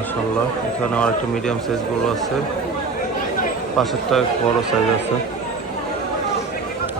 মাশাআল্লাহ, এখানে আর একটা মিডিয়াম সাইজ গরু আছে, পাশেরটা বড় সাইজ আছে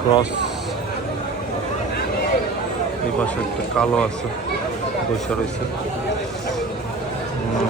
ক্রস। এই পাশে একটা কালো আছে, বৈশা রয়েছে,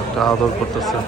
একটা আদর করতেছে।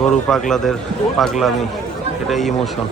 গরু পাগলাদের পাগলামি, এটা ইমোশন।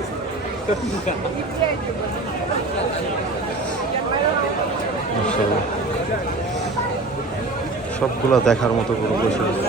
সবগুলা দেখার মতো গরু বসে রয়েছে।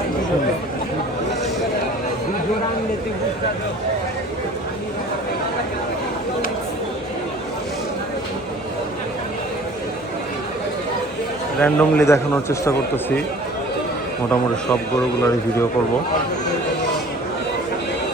র্যান্ডমলি দেখানোর চেষ্টা করতেছি, মোটামুটি সব গরুগুলার ভিডিও করব,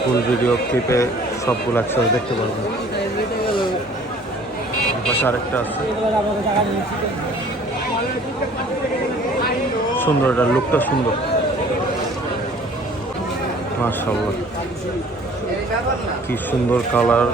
ফুল ভিডিও ক্লিপে সবগুলো একসাথে দেখতে পারবেন। পাশে আরেকটা আছে, সুন্দর, এটা লুকটা সুন্দর মাশাআল্লাহ। কি সুন্দর কালার,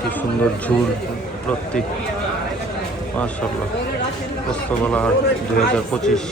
কি সুন্দর ঝুল প্রত্যেক মাশাআল্লাহ। পোস্তগোলা 2025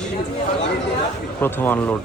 প্রথম আনলোড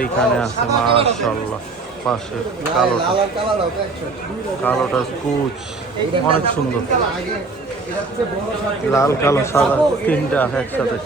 এইখানে আছে মাশাআল্লাহ। পাশে কালোটার কুচ অনেক সুন্দর, লাল কালো সাদা তিনটা একসাথে।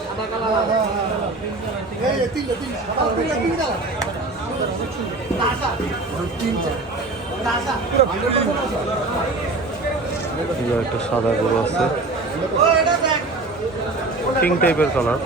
একটা সাদা গরু আছে, পিঙ্ক টাইপের কালার,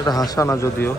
এটা হাসা না যদিও,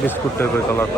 বিস্কুট টাইপের কালার,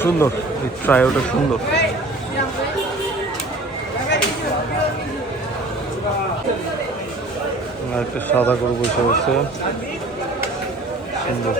সুন্দর। এই ট্রায়োটা সুন্দর, একটা সাদা গরু বসে আছে, সুন্দর,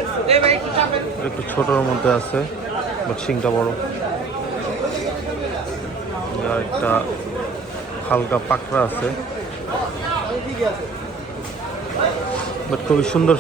একটু ছোটর মধ্যে আছে বাট শিংটা বড়। একটা হালকা পাকড়া আছে বাট খুবই সুন্দর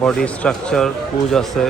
বডি স্ট্রাকচার, পুজ আছে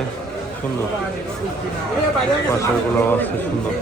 সুন্দর, পাশেরগুলো আছে সুন্দর।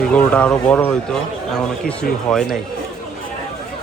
এই গরুটা আরো বড় হইতো, এখনো কিছুই হয় নাই,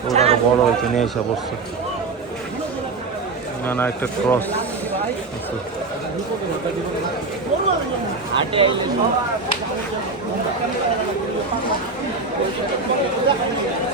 গরুটা আরো বড় হইতো নিয়ে এসে বসছে। না একটা ক্রস